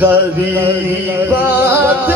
गरीबात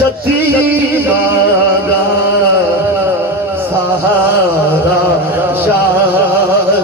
यतीमादा सहारा शाह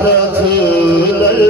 रसूलल्लाह।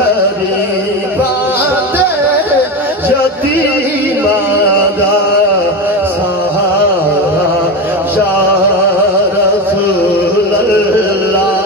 गरीबात यतीमादा सहारा शाह रसूलल्लाह।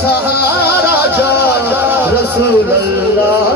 सहारा जा रसूलल्लाह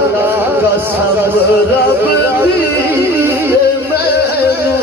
का सब रब दिए मैनू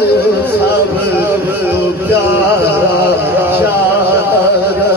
सब प्यारा शाह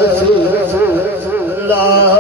रसूलल्लाह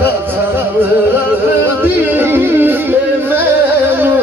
का सब रब दिए मैनू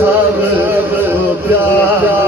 सब प्यारा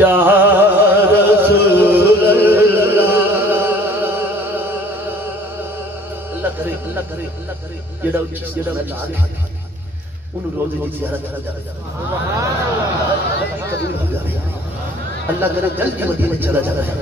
या अल्लाह करे जल्द की मदीने चला जा रहा है।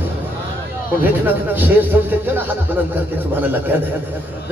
और देखना शेर सुन के क्या हाथ बुलंद करके सुभान अल्लाह कह दे।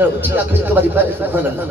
ऊंची आंखें एक बारी पहले सुभान अल्लाह।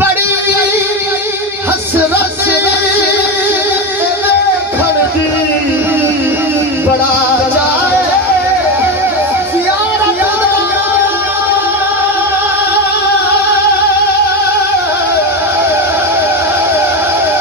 बड़ी हसरत से बड़ा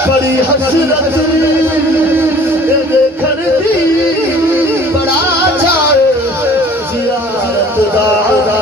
बड़ी हसरत देखन दी बड़ा जाए जियारत दादा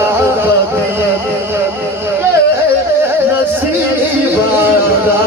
नसीबादा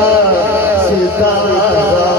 सितारा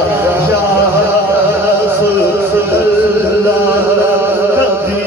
शाह रसूलल्लाह कभी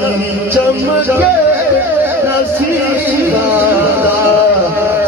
चमके नसीबादा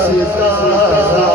सितारा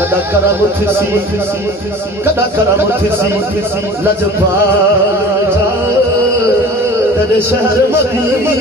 कदा करम थिसी कदा करम थिसी लजपाल जा तेरे शहर मदीने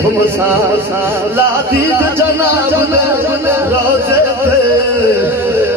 खुमसा ला दीद जनाब ने रोजे पे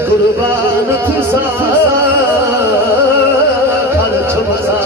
कुर्बान थिसा हर छुमसा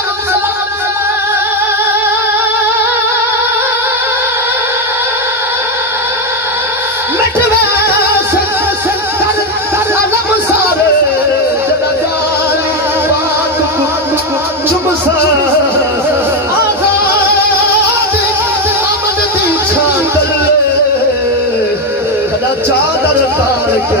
चादर तार के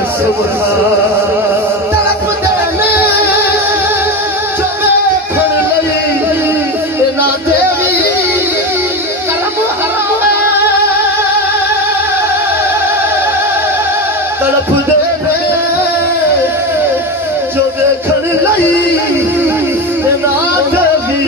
तड़प देने जो मैं खड़ लई ना देवी करम तड़प देने जो मैं खड़ लई ना देवी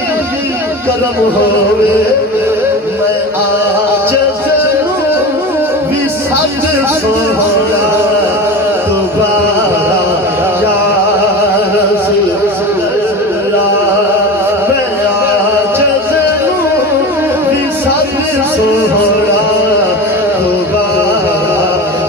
करम होवे मैं आज सोया दोबारा या रसूलल्लाह मैं आज भी सब सोया दोबारा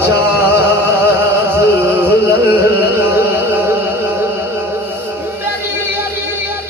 या रसूलल्लाह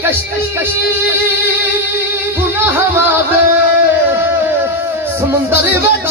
कश्ती गुनाह वादे समुंदर विच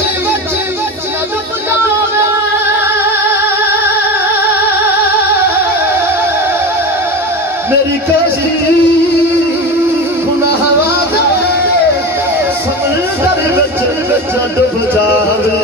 मेरी कश्ती गुनाह वादे समुंदर विच डूब जावे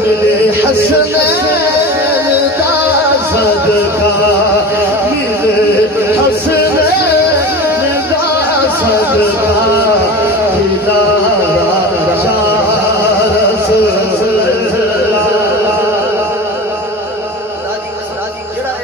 मिले हसनैन दा सदका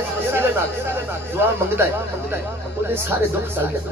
वसीले नाल दुआ मंगदा है ओदे सारे दुख टल जाते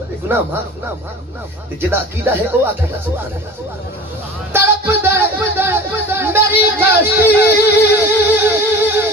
ओदे गुनाह माफ ते जेड़ा अकीदा है ओ आखेगा सुभान अल्लाह तड़प दे मेरी कश्ती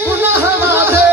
गुनाह वादे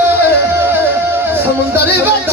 समुंदर विच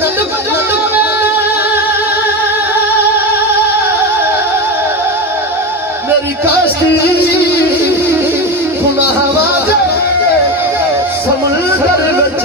नदक डोले मेरी कश्ती गुनाह वादे समुंदर विच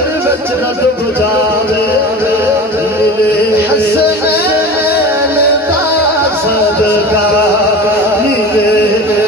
नदक जावे हसनैन दा सदका नीले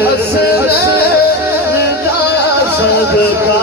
हसनैन दा सदका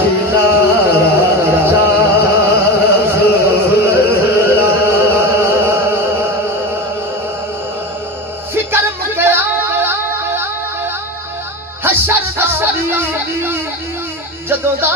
किनारा फिकर मुकया हशर जदों दा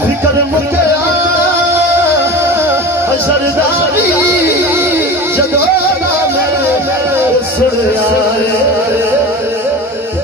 फिकर मुकया हशरदारी जदों दा सुनिया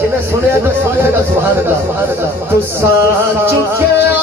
जिन्हें सुनिया तो सुनेगा सुभान अल्लाह तुसा चुकिया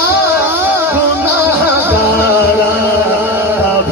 गुनाहगारा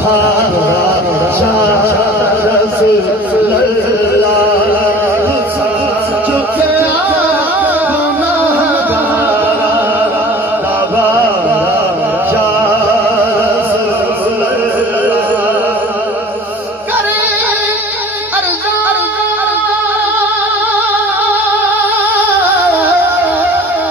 भारा रसूल अल्लाह चुकिया गुनाहगारा भारा रसूल अल्लाह करे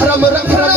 धर्म रखना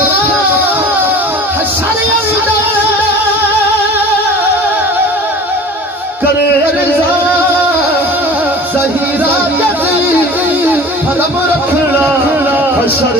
करे सही रात धर्म रखना हशर